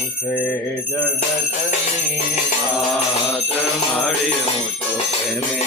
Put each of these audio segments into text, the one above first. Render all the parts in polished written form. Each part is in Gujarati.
છે જગતની માત માડી હું તો પ્રેમે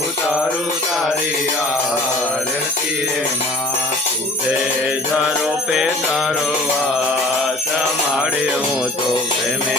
ઉતારું તારી આરતી રે માં તુસે ધારો પે તારો વાસ માડી હું તો પ્રેમે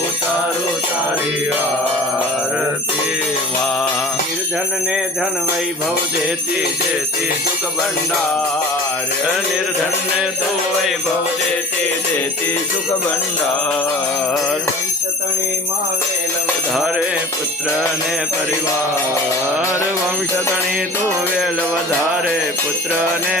ઉતારું તારી આરતી માં નિર્ધન ને ધન વૈભવ દેતી દેતી સુખ ભંડાર નિર્ધન ને તો વૈભવ દેતી દેતી સુખ ભંડાર વંશતણી માં વેલ વધારે પુત્ર ને પરિવાર વંશતણી તું વેલ વધારે પુત્ર ને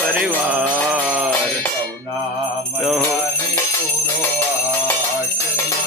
પરિવાર સૌના મનની પૂરો આશ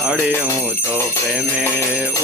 અડે હું તો પ્રેમે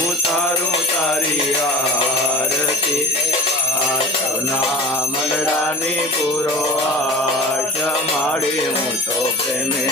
ઉતારું તારી આરતી સૌના મનડાની પૂરો આશ માડી હું તો પ્રેમે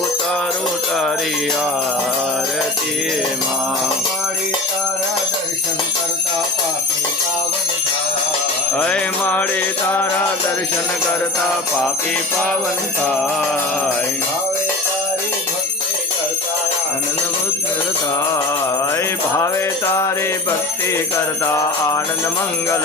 ઉતારું તારી આરતી માં મારી તારા દર્શન કરતા પાપી પાવન થાય હે માડી તારા દર્શન કરતા પાપી પાવન થાય ભાવે તારી ભક્તિ કરતા આનંદ મંગલ થાય ભાવે તારી ભક્તિ કરતા આનંદ મંગલ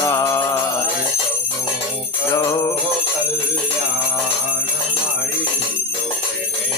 થાય સૌનું લો કલ્યાણ મારી તો પ્રેમે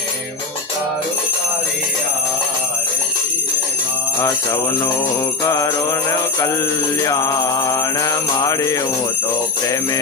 ઉતારું તારી આરતી માં. આ સૌનું કરુણ કલ્યાણ માડી હું તો પ્રેમે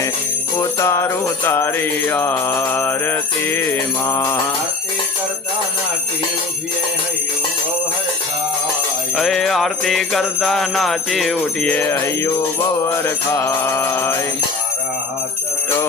ઉતારું તારી આરતી માં આરતી કરતા નાચી ઉઠીએ હૈયું ભવહર થાય હે આરતી કરતા નાચી ઉઠીએ હૈયું બવર ખાય તારા તો